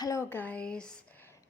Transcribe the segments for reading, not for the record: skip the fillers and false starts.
Hello guys,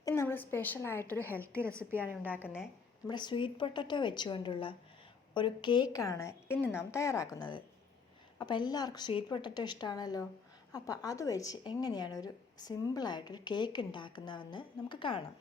ഇന്ന് നമ്മൾ സ്പെഷ്യലായിട്ടൊരു healthy റെസിപ്പിയാണ് ഉണ്ടാക്കുന്നത്. നമ്മുടെ സ്വീറ്റ് പൊട്ടറ്റോ വെച്ചുകൊണ്ടുള്ള ഒരു കേക്കാണ് ഇന്ന് നാം തയ്യാറാക്കുന്നത്. അപ്പോൾ എല്ലാവർക്കും സ്വീറ്റ് പൊട്ടറ്റോ ഇഷ്ടമാണല്ലോ. അപ്പോൾ അത് വെച്ച് എങ്ങനെയാണ് ഒരു സിമ്പിളായിട്ടൊരു കേക്ക് ഉണ്ടാക്കുന്നതെന്ന് നമുക്ക് കാണാം.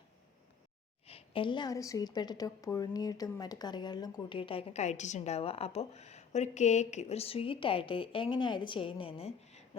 എല്ലാവരും സ്വീറ്റ് പൊട്ടറ്റോ പുഴുങ്ങിയിട്ടും മറ്റു കറികളിലും കൂട്ടിയിട്ടായിരിക്കും കഴിച്ചിട്ടുണ്ടാവുക. അപ്പോൾ ഒരു കേക്ക് ഒരു സ്വീറ്റായിട്ട് എങ്ങനെയാണ് ഇത് ചെയ്യുന്നതെന്ന്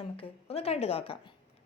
നമുക്ക് ഒന്ന് കണ്ടു നോക്കാം.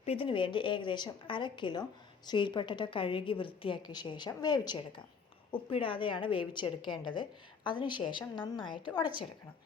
അപ്പോൾ ഇതിന് വേണ്ടി ഏകദേശം 1/2 കിലോ സ്വീറ്റ് പൊട്ടറ്റോ കഴുകി വൃത്തിയാക്കിയ ശേഷം വേവിച്ചെടുക്കാം. ഉപ്പിടാതെയാണ് വേവിച്ചെടുക്കേണ്ടത്. അതിനുശേഷം നന്നായിട്ട് ഉടച്ചെടുക്കണം.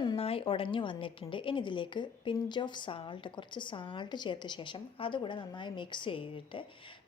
നന്നായി ഉടഞ്ഞു വന്നിട്ടുണ്ട്. ഇനി ഇതിലേക്ക് പിഞ്ച് ഓഫ് സാൾട്ട്, കുറച്ച് സാൾട്ട് ചേർത്ത ശേഷം അതുകൂടെ നന്നായി മിക്സ് ചെയ്തിട്ട്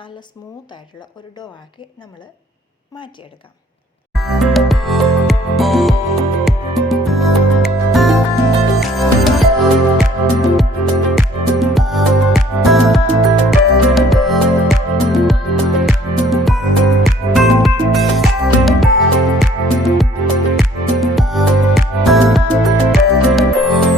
നല്ല സ്മൂത്ത് ആയിട്ടുള്ള ഒരു ഡോ ആക്കി നമ്മൾ മാറ്റിയെടുക്കാം.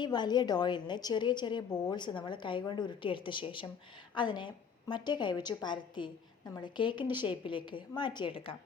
ഈ വലിയ ഡോയിൽ നിന്ന് ചെറിയ ചെറിയ ബോൾസ് നമ്മൾ കൈകൊണ്ട് ഉരുട്ടിയെടുത്ത ശേഷം അതിനെ മറ്റേ കൈ വെച്ച് പരത്തി നമ്മൾ കേക്കിൻ്റെ ഷേപ്പിലേക്ക് മാറ്റിയെടുക്കാം.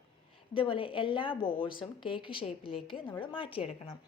ഇതുപോലെ എല്ലാ ബോൾസും കേക്ക് ഷേപ്പിലേക്ക് നമ്മൾ മാറ്റിയെടുക്കണം.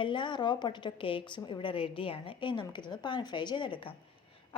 എല്ലാ റോ പൊട്ടറ്റോ കേക്ക്സും ഇവിടെ റെഡിയാണ്. ഇനി നമുക്കിതൊന്ന് പാൻ ഫ്രൈ ചെയ്തെടുക്കാം.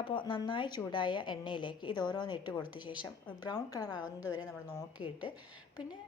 അപ്പോൾ നന്നായി ചൂടായ എണ്ണയിലേക്ക് ഇത് ഓരോന്ന് ഇട്ട് കൊടുത്ത ശേഷം ബ്രൗൺ കളർ ആവുന്നത് വരെ നമ്മൾ നോക്കിയിട്ട് പിന്നെ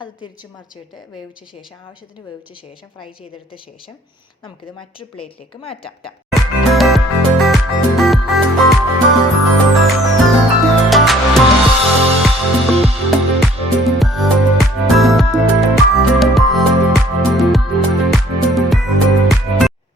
അത് തിരിച്ചു മറിച്ചിട്ട് വേവിച്ച ശേഷം ആവശ്യത്തിന് വേവിച്ച ശേഷം ഫ്രൈ ചെയ്തെടുത്ത ശേഷം നമുക്കിത് മറ്റൊരു പ്ലേറ്റിലേക്ക് മാറ്റാം.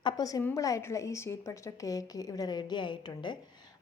അപ്പോൾ സിമ്പിളായിട്ടുള്ള ഈ സ്വീറ്റ് പൊട്ടറ്റോ കേക്ക് ഇവിടെ റെഡി ആയിട്ടുണ്ട്.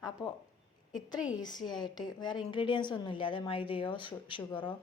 അപ്പോൾ ഇത്ര ഈസി ആയിട്ട് വേറെ ഇൻഗ്രീഡിയൻസ് ഒന്നും ഇല്ലാതെ മൈദയോ ഷുഗറോ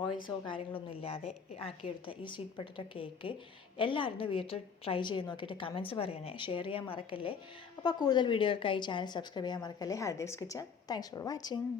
ഓയിൽസോ കാര്യങ്ങളൊന്നും ഇല്ലാതെ ആക്കിയെടുത്ത ഈ സ്വീറ്റ് പൊട്ടറ്റോ കേക്ക് എല്ലാവരും വീട്ടിൽ ട്രൈ ചെയ്ത് നോക്കിയിട്ട് കമൻറ്റ്സ് പറയണേ, ഷെയർ ചെയ്യാൻ മറക്കല്ലേ. അപ്പോൾ കൂടുതൽ വീഡിയോകൾക്കായി ചാനൽ സബ്സ്ക്രൈബ് ചെയ്യാൻ മറക്കല്ലേ. Hardev's kitchen. Thanks for watching.